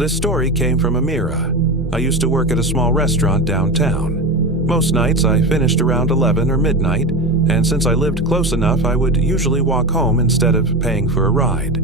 This story came from Amira. I used to work at a small restaurant downtown. Most nights I finished around 11 or midnight, and since I lived close enough, I would usually walk home instead of paying for a ride.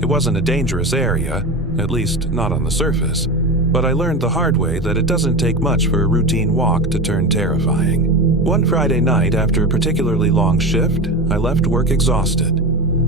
It wasn't a dangerous area, at least not on the surface, but I learned the hard way that it doesn't take much for a routine walk to turn terrifying. One Friday night after a particularly long shift, I left work exhausted.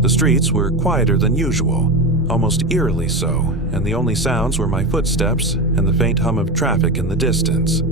The streets were quieter than usual, almost eerily so, and the only sounds were my footsteps and the faint hum of traffic in the distance.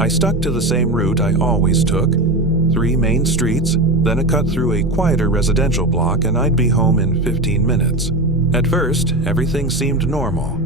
I stuck to the same route I always took, 3 main streets, then a cut through a quieter residential block, and I'd be home in 15 minutes. At first, everything seemed normal.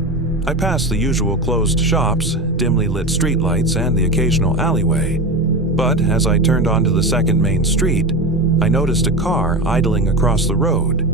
I passed the usual closed shops, dimly lit streetlights, and the occasional alleyway. But as I turned onto the second main street, I noticed a car idling across the road.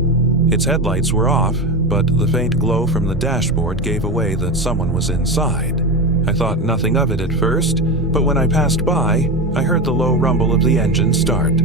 Its headlights were off, but the faint glow from the dashboard gave away that someone was inside. I thought nothing of it at first, but when I passed by, I heard the low rumble of the engine start.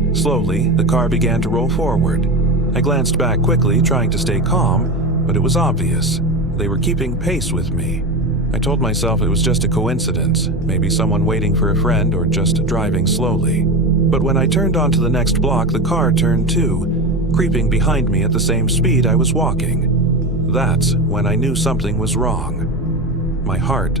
Slowly, the car began to roll forward. I glanced back quickly, trying to stay calm, but it was obvious. They were keeping pace with me. I told myself it was just a coincidence, maybe someone waiting for a friend or just driving slowly. But when I turned onto the next block, the car turned too, creeping behind me at the same speed I was walking. That's when I knew something was wrong. My heart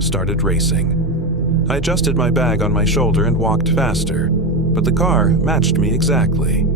started racing. I adjusted my bag on my shoulder and walked faster, but the car matched me exactly.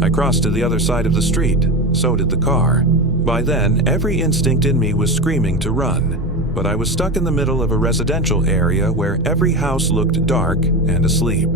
I crossed to the other side of the street, so did the car. By then, every instinct in me was screaming to run, but I was stuck in the middle of a residential area where every house looked dark and asleep.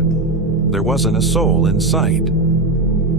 There wasn't a soul in sight.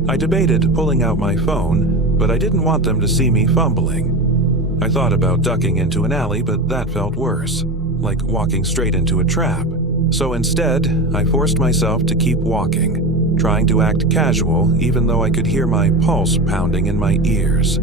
I debated pulling out my phone, but I didn't want them to see me fumbling. I thought about ducking into an alley, but that felt worse, like walking straight into a trap. So instead, I forced myself to keep walking, trying to act casual even though I could hear my pulse pounding in my ears.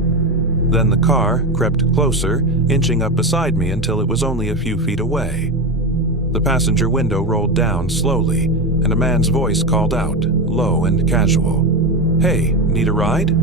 Then the car crept closer, inching up beside me until it was only a few feet away. The passenger window rolled down slowly, and a man's voice called out, low and casual. "Hey, need a ride?"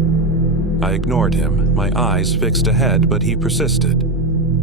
I ignored him, my eyes fixed ahead, but he persisted.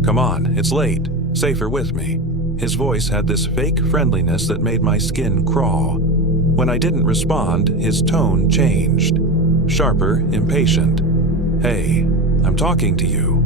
"Come on, it's late. Safer with me." His voice had this fake friendliness that made my skin crawl. When I didn't respond, his tone changed. Sharper, impatient. "Hey, I'm talking to you."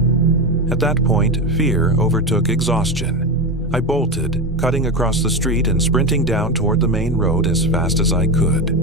At that point, fear overtook exhaustion. I bolted, cutting across the street and sprinting down toward the main road as fast as I could.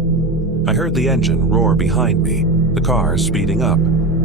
I heard the engine roar behind me, the car speeding up,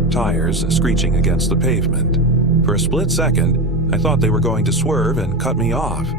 tires screeching against the pavement. For a split second, I thought they were going to swerve and cut me off.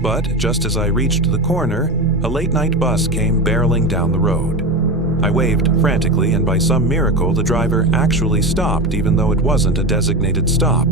But just as I reached the corner, a late-night bus came barreling down the road. I waved frantically, and by some miracle, the driver actually stopped even though it wasn't a designated stop.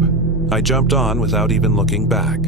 I jumped on without even looking back.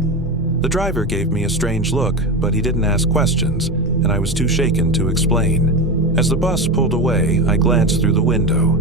The driver gave me a strange look, but he didn't ask questions, and I was too shaken to explain. As the bus pulled away, I glanced through the window.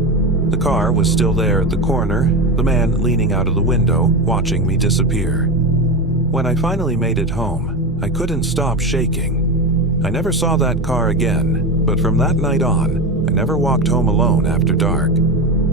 The car was still there at the corner, the man leaning out of the window, watching me disappear. When I finally made it home, I couldn't stop shaking. I never saw that car again, but from that night on, I never walked home alone after dark.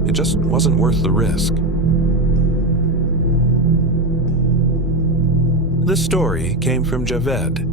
It just wasn't worth the risk. This story came from Javed.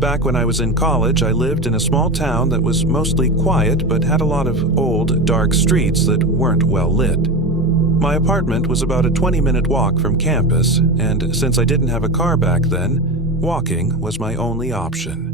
Back when I was in college, I lived in a small town that was mostly quiet but had a lot of old, dark streets that weren't well lit. My apartment was about a 20-minute walk from campus, and since I didn't have a car back then, walking was my only option.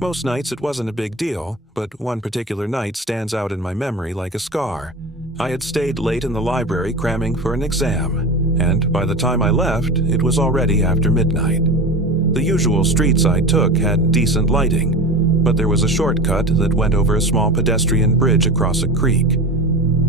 Most nights it wasn't a big deal, but one particular night stands out in my memory like a scar. I had stayed late in the library cramming for an exam, and by the time I left, it was already after midnight. The usual streets I took had decent lighting, but there was a shortcut that went over a small pedestrian bridge across a creek.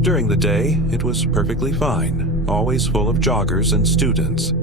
During the day, it was perfectly fine, always full of joggers and students.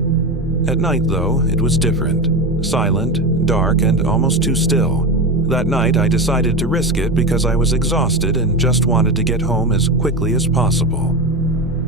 At night, though, it was different. Silent, dark, and almost too still. That night, I decided to risk it because I was exhausted and just wanted to get home as quickly as possible.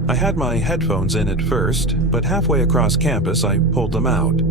I had my headphones in at first, but halfway across campus I pulled them out.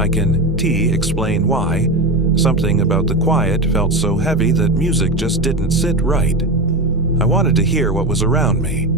I can explain why. Something about the quiet felt so heavy that music just didn't sit right. I wanted to hear what was around me.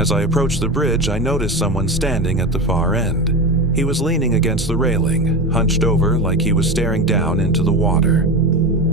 As I approached the bridge, I noticed someone standing at the far end. He was leaning against the railing, hunched over like he was staring down into the water.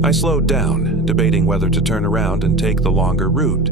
I slowed down, debating whether to turn around and take the longer route,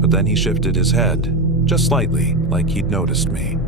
but then he shifted his head, just slightly, like he'd noticed me.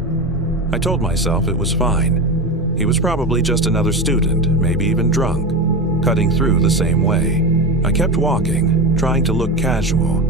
I told myself it was fine. He was probably just another student, maybe even drunk, cutting through the same way. I kept walking, trying to look casual,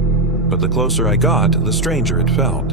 but the closer I got, the stranger it felt.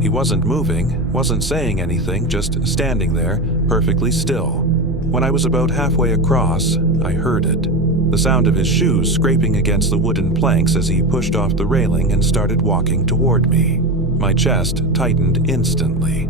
He wasn't moving, wasn't saying anything, just standing there, perfectly still. When I was about halfway across, I heard it. The sound of his shoes scraping against the wooden planks as he pushed off the railing and started walking toward me. My chest tightened instantly.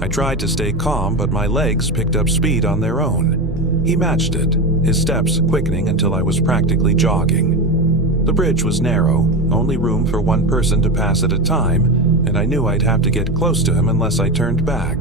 I tried to stay calm, but my legs picked up speed on their own. He matched it, his steps quickening until I was practically jogging. The bridge was narrow, only room for one person to pass at a time, and I knew I'd have to get close to him unless I turned back.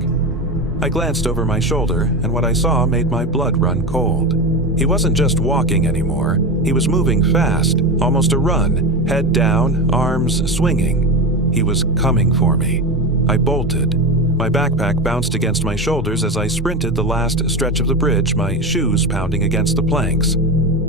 I glanced over my shoulder, and what I saw made my blood run cold. He wasn't just walking anymore. He was moving fast, almost a run, head down, arms swinging. He was coming for me. I bolted. My backpack bounced against my shoulders as I sprinted the last stretch of the bridge, my shoes pounding against the planks.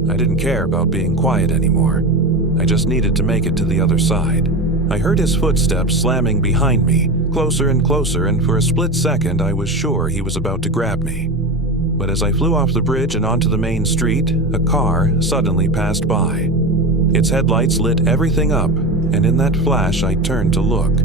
I didn't care about being quiet anymore. I just needed to make it to the other side. I heard his footsteps slamming behind me, closer and closer, and for a split second I was sure he was about to grab me. But as I flew off the bridge and onto the main street, a car suddenly passed by. Its headlights lit everything up, and in that flash I turned to look.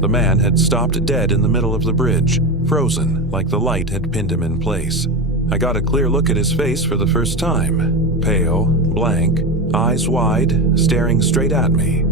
The man had stopped dead in the middle of the bridge, frozen like the light had pinned him in place. I got a clear look at his face for the first time, pale, blank, eyes wide, staring straight at me.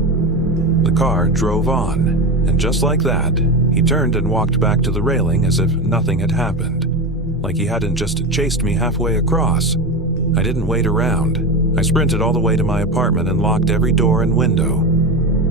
The car drove on, and just like that, he turned and walked back to the railing as if nothing had happened, like he hadn't just chased me halfway across. I didn't wait around. I sprinted all the way to my apartment and locked every door and window.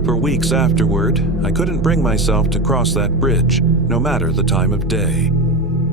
For weeks afterward, I couldn't bring myself to cross that bridge, no matter the time of day.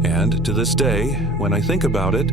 And to this day, when I think about it,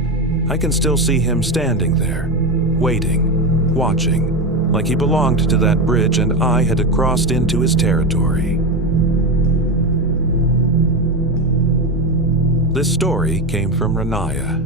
I can still see him standing there, waiting, watching, like he belonged to that bridge and I had crossed into his territory. This story came from Renaya.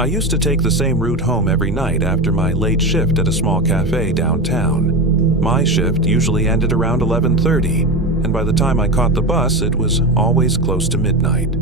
I used to take the same route home every night after my late shift at a small cafe downtown. My shift usually ended around 11:30, and by the time I caught the bus, it was always close to midnight.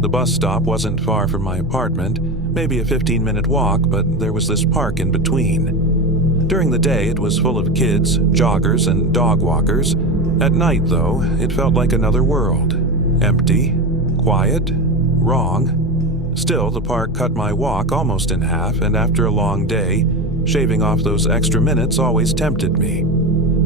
The bus stop wasn't far from my apartment, maybe a 15-minute walk, but there was this park in between. During the day, it was full of kids, joggers, and dog walkers. At night, though, it felt like another world. Empty, quiet, wrong. Still, the park cut my walk almost in half, and after a long day, shaving off those extra minutes always tempted me.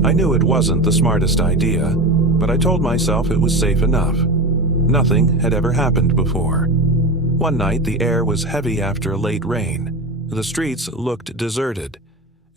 I knew it wasn't the smartest idea, but I told myself it was safe enough. Nothing had ever happened before. One night, the air was heavy after a late rain. The streets looked deserted.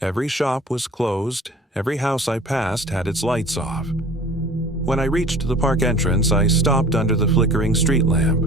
Every shop was closed. Every house I passed had its lights off. When I reached the park entrance, I stopped under the flickering street lamp.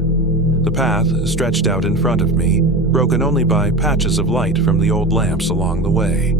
The path stretched out in front of me, broken only by patches of light from the old lamps along the way.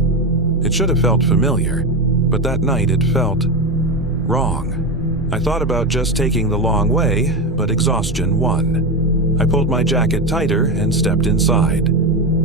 It should have felt familiar, but that night it felt wrong. I thought about just taking the long way, but exhaustion won. I pulled my jacket tighter and stepped inside.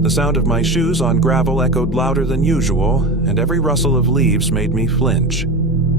The sound of my shoes on gravel echoed louder than usual, and every rustle of leaves made me flinch.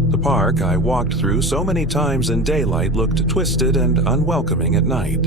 The park I walked through so many times in daylight looked twisted and unwelcoming at night.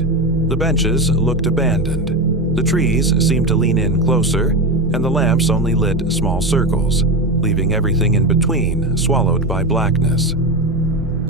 The benches looked abandoned. The trees seemed to lean in closer, and the lamps only lit small circles, leaving everything in between swallowed by blackness.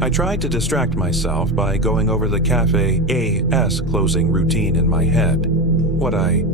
I tried to distract myself by going over the Cafe A.'s closing routine in my head. What I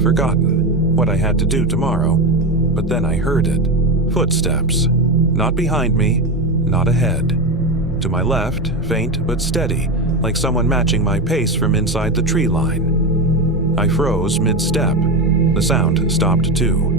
forgotten, what I had to do tomorrow, but then I heard it. Footsteps. Not behind me, not ahead. To my left, faint but steady, like someone matching my pace from inside the tree line. I froze mid-step. The sound stopped too.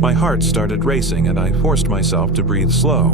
My heart started racing and I forced myself to breathe slow.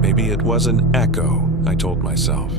Maybe it was an echo, I told myself.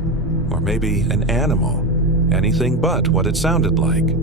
Or maybe an animal. Anything but what it sounded like.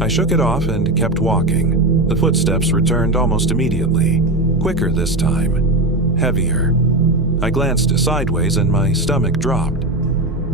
I shook it off and kept walking. The footsteps returned almost immediately. Quicker this time. Heavier. I glanced sideways and my stomach dropped.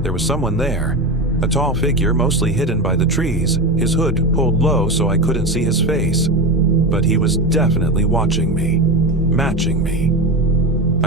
There was someone there, a tall figure mostly hidden by the trees, his hood pulled low so I couldn't see his face. But he was definitely watching me, matching me.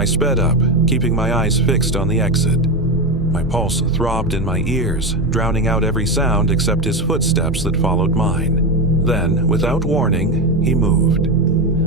I sped up, keeping my eyes fixed on the exit. My pulse throbbed in my ears, drowning out every sound except his footsteps that followed mine. Then, without warning, he moved.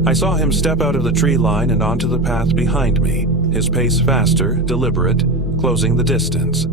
I saw him step out of the tree line and onto the path behind me, his pace faster, deliberate, closing the distance.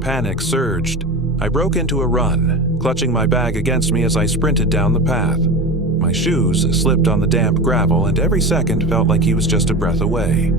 Panic surged. I broke into a run, clutching my bag against me as I sprinted down the path. My shoes slipped on the damp gravel, and every second felt like he was just a breath away.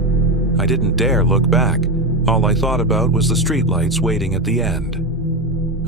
I didn't dare look back. All I thought about was the streetlights waiting at the end.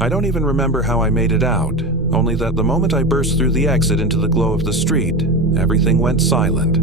I don't even remember how I made it out, only that the moment I burst through the exit into the glow of the street, everything went silent.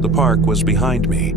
The park was behind me,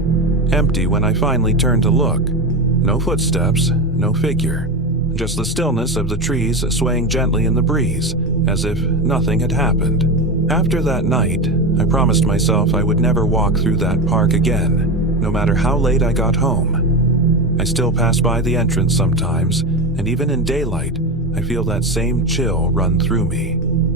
empty when I finally turned to look. No footsteps, no figure. Just the stillness of the trees swaying gently in the breeze, as if nothing had happened. After that night, I promised myself I would never walk through that park again, no matter how late I got home. I still pass by the entrance sometimes, and even in daylight, I feel that same chill run through me.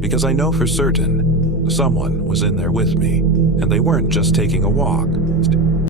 Because I know for certain, someone was in there with me, and they weren't just taking a walk.